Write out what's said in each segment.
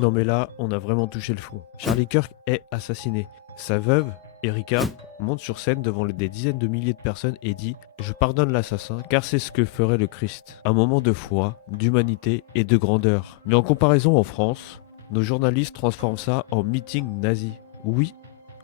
Non mais là, on a vraiment touché le fond. Charlie Kirk est assassiné. Sa veuve, Erika, monte sur scène devant des dizaines de milliers de personnes et dit « Je pardonne l'assassin car c'est ce que ferait le Christ. » Un moment de foi, d'humanité et de grandeur. Mais en comparaison en France, nos journalistes transforment ça en meeting nazi. Oui,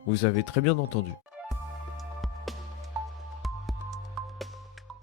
vous avez très bien entendu.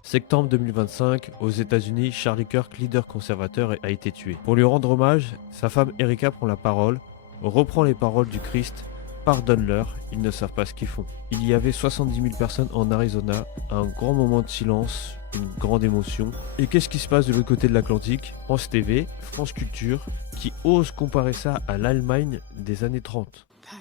Septembre 2025, aux États-Unis, Charlie Kirk, leader conservateur, a été tué. Pour lui rendre hommage, sa femme Erika prend la parole, reprend les paroles du Christ, pardonne-leur, ils ne savent pas ce qu'ils font. Il y avait 70 000 personnes en Arizona, un grand moment de silence, une grande émotion. Et qu'est-ce qui se passe de l'autre côté de l'Atlantique? France TV, France Culture, qui ose comparer ça à l'Allemagne des années 30. That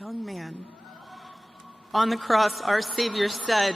young man. On the cross, our Savior said,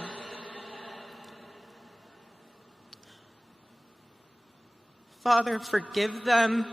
Father, forgive them,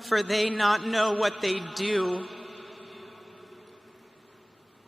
for they not know what they do.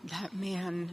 That man,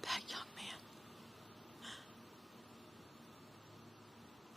that young man,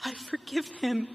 I forgive him.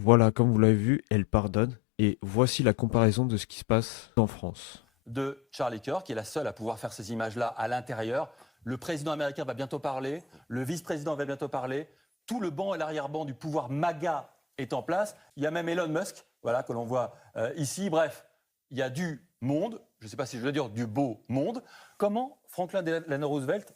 Voilà, comme vous l'avez vu, elle pardonne. Et voici la comparaison de ce qui se passe en France. De Charlie Kirk, qui est la seule à pouvoir faire ces images-là à l'intérieur. Le président américain va bientôt parler, le vice-président va bientôt parler, tout le banc et l'arrière-banc du pouvoir MAGA est en place. Il y a même Elon Musk, voilà, que l'on voit ici. Bref, il y a du monde, je ne sais pas si je veux dire du beau monde. Comment Franklin Delano Roosevelt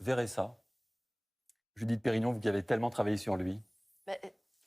verrait ça? Judith Pérignon, vous qui avez tellement travaillé sur lui.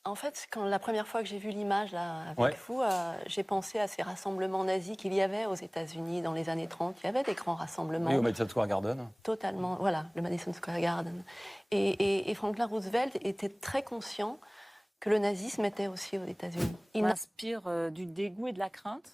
En fait, la première fois que j'ai vu l'image là avec Ouais. vous, j'ai pensé à ces rassemblements nazis qu'il y avait aux États-Unis dans les années 30. Il y avait des grands rassemblements. Oui, au Madison Square Garden. Totalement, voilà, le Madison Square Garden. Et Franklin Roosevelt était très conscient que le nazisme était aussi aux États-Unis. Il m'inspire du dégoût et de la crainte.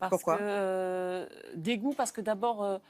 Pourquoi Dégoût parce que d'abord,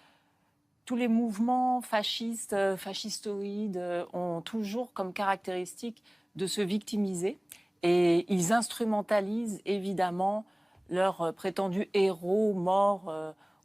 tous les mouvements fascistes, fascistoïdes ont toujours comme caractéristique de se victimiser. Et ils instrumentalisent évidemment leurs prétendus héros morts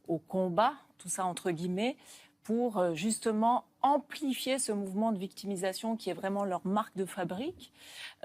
au combat, tout ça entre guillemets, pour justement amplifier ce mouvement de victimisation qui est vraiment leur marque de fabrique.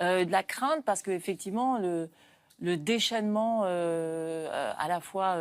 De la crainte parce qu'effectivement, le déchaînement à la fois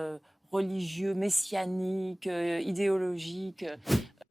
religieux, messianique, idéologique.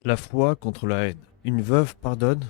La foi contre la haine. Une veuve pardonne.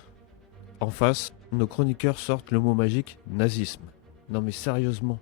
En face, nos chroniqueurs sortent le mot magique nazisme. Non mais sérieusement,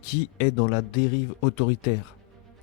qui est dans la dérive autoritaire?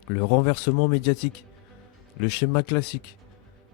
Le renversement médiatique, le schéma classique.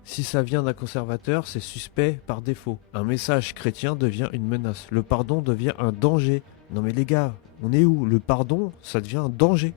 Si ça vient d'un conservateur, c'est suspect par défaut. Un message chrétien devient une menace. Le pardon devient un danger. Non mais les gars, on est où? Le pardon, ça devient un danger.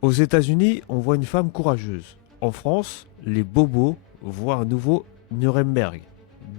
Aux États-Unis, on voit une femme courageuse. En France, les bobos voient un nouveau Nuremberg.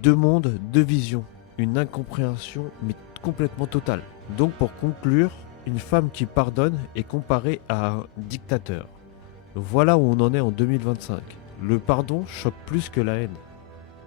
Deux mondes, deux visions. Une incompréhension, mais complètement totale. Donc pour conclure, une femme qui pardonne est comparée à un dictateur. Voilà où on en est en 2025. Le pardon choque plus que la haine.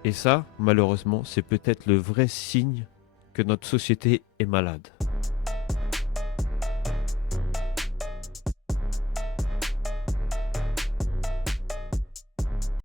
Et ça, malheureusement, c'est peut-être le vrai signe que notre société est malade.